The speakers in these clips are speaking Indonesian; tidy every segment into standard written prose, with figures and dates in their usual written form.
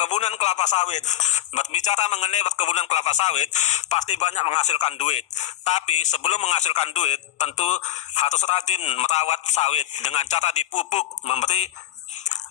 perkebunan kelapa sawit. Berbicara mengenai perkebunan kelapa sawit, pasti banyak menghasilkan duit. Tapi sebelum menghasilkan duit, tentu harus rajin merawat sawit dengan cara dipupuk,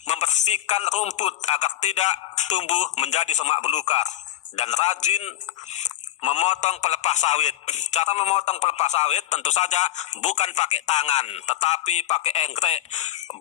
membersihkan rumput agar tidak tumbuh menjadi semak belukar, dan rajin memotong pelepah sawit. Cara memotong pelepah sawit tentu saja bukan pakai tangan, tetapi pakai enggrek,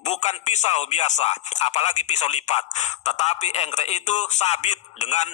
bukan pisau biasa, apalagi pisau lipat. Tetapi enggrek itu sabit dengan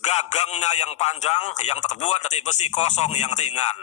gagangnya yang panjang yang terbuat dari besi kosong yang ringan.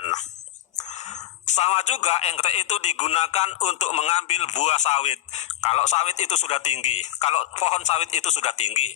Sama juga enggrek itu digunakan untuk mengambil buah sawit. Kalau sawit itu sudah tinggi, kalau pohon sawit itu sudah tinggi,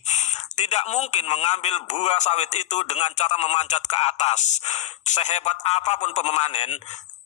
tidak mungkin mengambil buah sawit itu dengan cara memanjat ke atas. Sehebat apapun pemanen,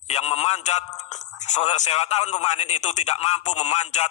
yang memanjat, sehebat apapun pemanen itu tidak mampu memanjat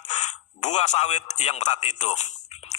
buah sawit yang berat itu.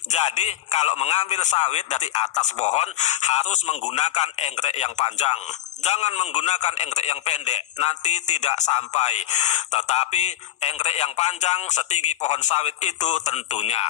Jadi kalau mengambil sawit dari atas pohon harus menggunakan enggrek yang panjang. Jangan menggunakan enggrek yang pendek, nanti tidak sampai. Tetapi enggrek yang panjang setinggi pohon sawit itu tentunya.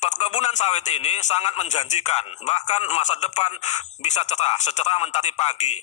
Perkebunan sawit ini sangat menjanjikan, bahkan masa depan bisa cerah, secerah mentari pagi.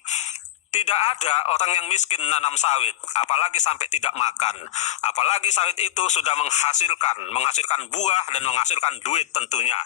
Tidak ada orang yang miskin nanam sawit, apalagi sampai tidak makan. Apalagi sawit itu sudah menghasilkan buah dan menghasilkan duit tentunya.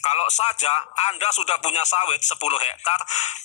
Kalau saja Anda sudah punya sawit 10 hektar,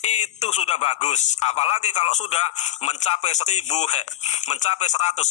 itu sudah bagus. Apalagi kalau sudah mencapai 100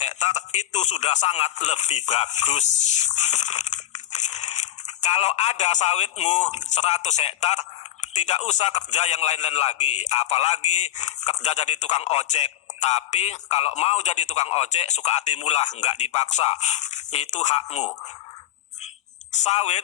hektar, itu sudah sangat lebih bagus. Kalau ada sawitmu 100 hektar, tidak usah kerja yang lain-lain lagi, apalagi kerja jadi tukang ojek. Tapi kalau mau jadi tukang ojek, suka hatimu lah, nggak dipaksa. Itu hakmu. Sawit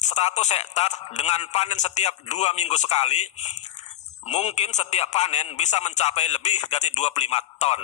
100 hektar dengan panen setiap 2 minggu sekali, mungkin setiap panen bisa mencapai lebih dari 25 ton.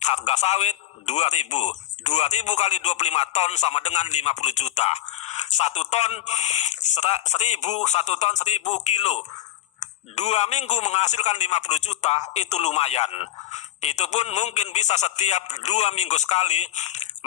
Harga sawit 2.000. 2.000 kali 25 ton sama dengan 50 juta. 1 ton 1.000 kilo. 2 minggu menghasilkan 50 juta, itu lumayan. Itu pun mungkin bisa setiap 2 minggu sekali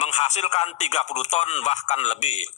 menghasilkan 30 ton bahkan lebih.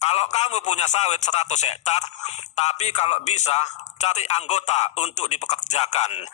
Kalau kamu punya sawit 100 hektar, tapi kalau bisa cari anggota untuk dipekerjakan.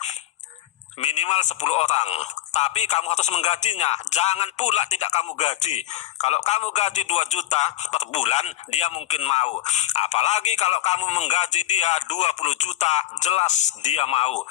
Minimal 10 orang, tapi kamu harus menggajinya. Jangan pula tidak kamu gaji. Kalau kamu gaji 2 juta per bulan, dia mungkin mau. Apalagi kalau kamu menggaji dia 20 juta, jelas dia mau.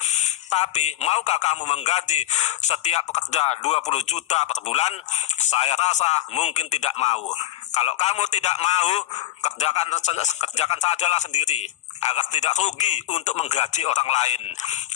Tapi maukah kamu menggaji setiap pekerja 20 juta per bulan? Saya rasa mungkin tidak mau. Kalau kamu tidak mau, kerjakan sajalah sendiri, agar tidak rugi untuk menggaji orang lain.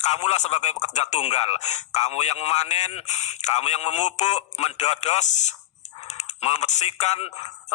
Kamulah sebagai pekerja tunggal. Kamu yang memanen, kamu yang memupuk, mendodos, membersihkan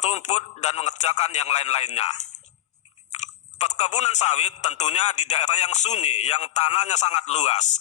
rumput, dan mengerjakan yang lain-lainnya. Perkebunan sawit tentunya di daerah yang sunyi, yang tanahnya sangat luas.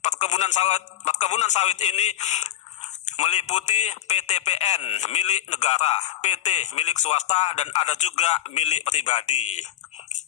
Perkebunan sawit ini meliputi PTPN milik negara, PT milik swasta, dan ada juga milik pribadi.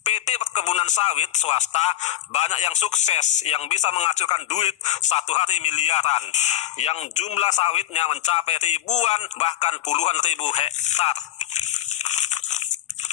PT perkebunan sawit swasta banyak yang sukses, yang bisa menghasilkan duit satu hari miliaran, yang jumlah sawitnya mencapai ribuan bahkan puluhan ribu hektar.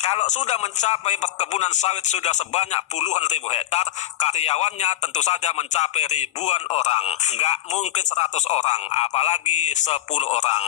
Kalau sudah mencapai perkebunan sawit sudah sebanyak puluhan ribu hektar, karyawannya tentu saja mencapai ribuan orang. Nggak mungkin 100 orang, apalagi 10 orang.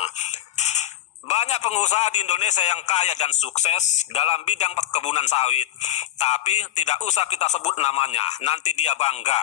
Banyak pengusaha di Indonesia yang kaya dan sukses dalam bidang perkebunan sawit. Tapi tidak usah kita sebut namanya, nanti dia bangga.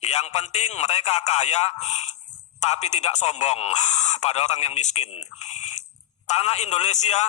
Yang penting mereka kaya, tapi tidak sombong pada orang yang miskin. Tanah Indonesia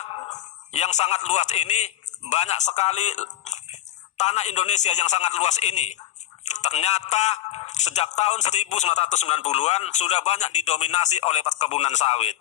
yang sangat luas ini, banyak sekali tanah Indonesia yang sangat luas ini. Ternyata sejak tahun 1990-an sudah banyak didominasi oleh perkebunan sawit.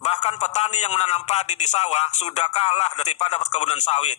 Bahkan petani yang menanam padi di sawah sudah kalah daripada perkebunan sawit.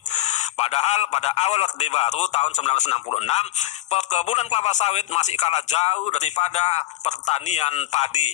Padahal pada awal Orde Baru tahun 1966, perkebunan kelapa sawit masih kalah jauh daripada pertanian padi.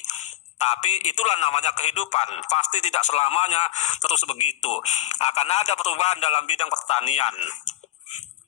Tapi itulah namanya kehidupan, pasti tidak selamanya terus begitu. Akan ada perubahan dalam bidang pertanian.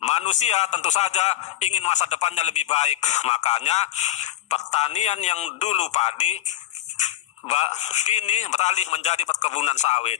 Manusia tentu saja ingin masa depannya lebih baik. Makanya pertanian yang dulu padi kini beralih menjadi perkebunan sawit.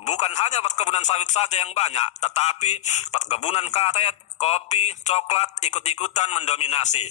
Bukan hanya perkebunan sawit saja yang banyak, tetapi perkebunan karet, kopi, coklat ikut-ikutan mendominasi.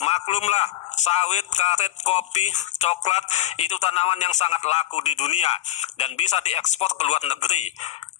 Maklumlah, sawit, karet, kopi, coklat itu tanaman yang sangat laku di dunia dan bisa diekspor ke luar negeri.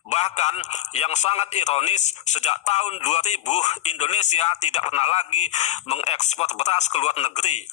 Bahkan yang sangat ironis, sejak tahun 2000 Indonesia tidak pernah lagi mengekspor beras ke luar negeri.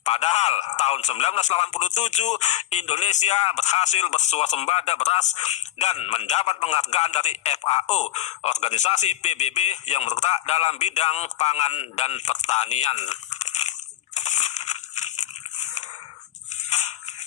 Padahal tahun 1987 Indonesia berhasil bersuasembada beras dan mendapat penghargaan dari FAO, organisasi PBB yang bergerak dalam bidang pangan dan pertanian.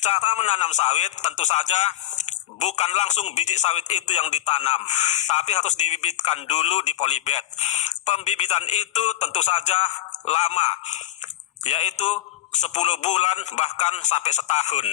Cara menanam sawit tentu saja bukan langsung biji sawit itu yang ditanam, tapi harus dibibitkan dulu di polybed. Pembibitan itu tentu saja lama, yaitu 10 bulan bahkan sampai setahun.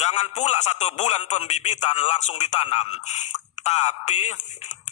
Jangan pula 1 bulan pembibitan langsung ditanam, tapi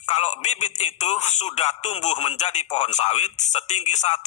kalau bibit itu sudah tumbuh menjadi pohon sawit setinggi 1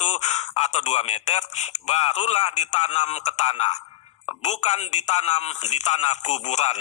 atau 2 meter, barulah ditanam ke tanah. Bukan ditanam di tanah kuburan,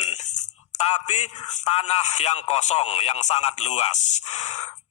tapi tanah yang kosong, yang sangat luas.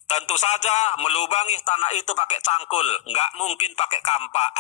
Tentu saja melubangi tanah itu pakai cangkul, nggak mungkin pakai kampak.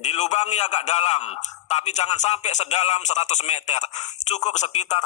Dilubangi agak dalam, tapi jangan sampai sedalam 100 meter, cukup sekitar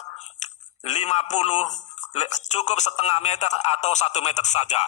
50, cukup setengah meter atau 1 meter saja.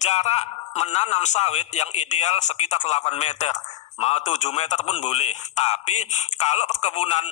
Jarak menanam sawit yang ideal sekitar 8 meter, mau 7 meter pun boleh. Tapi kalau perkebunan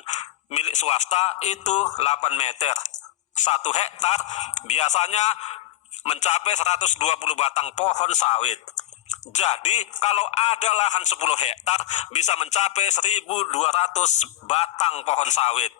milik swasta itu 8 meter. 1 hektar biasanya mencapai 120 batang pohon sawit. Jadi kalau ada lahan 10 hektar bisa mencapai 1.200 batang pohon sawit.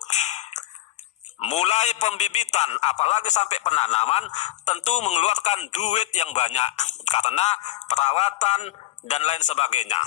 Mulai pembibitan apalagi sampai penanaman tentu mengeluarkan duit yang banyak karena perawatan dan lain sebagainya.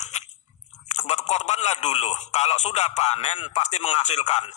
Berkorbanlah dulu, kalau sudah panen pasti menghasilkan.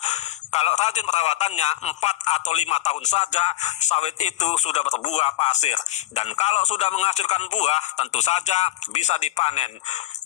Kalau rajin perawatannya 4 atau 5 tahun saja sawit itu sudah berbuah pasir. Dan kalau sudah menghasilkan buah tentu saja bisa dipanen.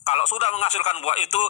Kalau sudah menghasilkan buah itu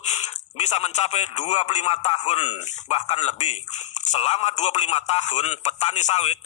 bisa mencapai 25 tahun bahkan lebih. Selama 25 tahun petani sawit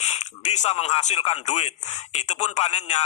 bisa menghasilkan duit. Itu pun panennya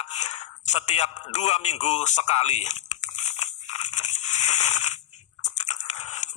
setiap 2 minggu sekali.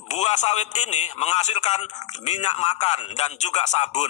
Buah sawit ini menghasilkan minyak makan dan juga sabun.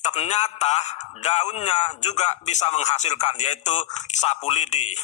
Ternyata daunnya juga bisa menghasilkan, yaitu sapu lidi.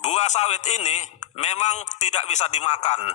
Buah sawit ini memang tidak bisa dimakan.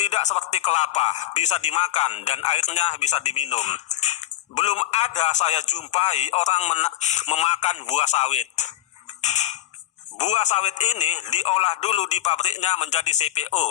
Tidak seperti kelapa, bisa dimakan dan airnya bisa diminum. Belum ada saya jumpai orang memakan buah sawit. Buah sawit ini diolah dulu di pabriknya menjadi CPO.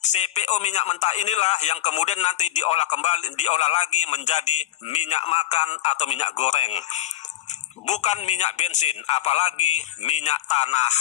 CPO minyak mentah inilah yang kemudian nanti diolah lagi menjadi minyak makan atau minyak goreng. Bukan minyak bensin, apalagi minyak tanah.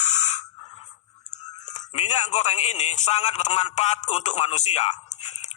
Minyak goreng ini sangat bermanfaat untuk manusia.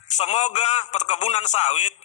Semoga perkebunan sawit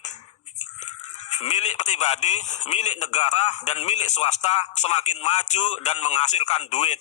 milik pribadi, milik negara, dan milik swasta semakin maju dan menghasilkan duit.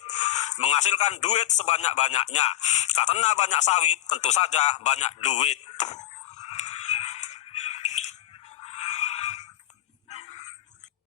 Menghasilkan duit sebanyak-banyaknya. Karena banyak sawit, tentu saja banyak duit.